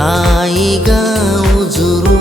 आएगा वो जरूर।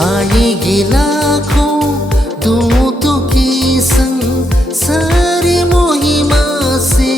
आएगी लाखों दूतों की संग सारी मुहिमा से,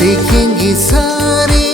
देखेंगे सारे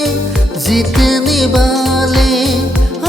जीतने वाले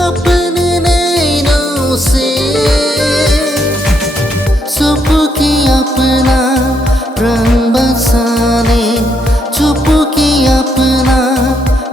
अपने नैनों से। चुप की अपना रंग बचाने, चुप की अपना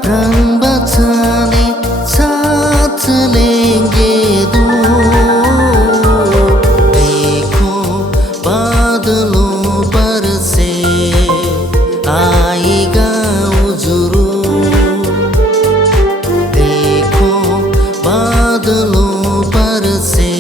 रंग बचाने साथ लेंगे दूर। देखो बादलों पर से आएगा वो जरूर। देखो बादलों पर से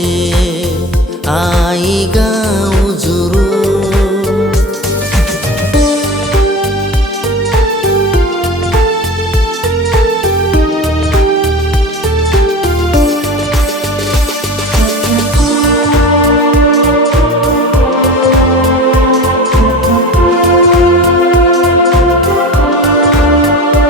आएगा वो जरूर।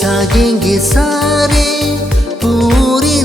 जागेंगे सारे पूरी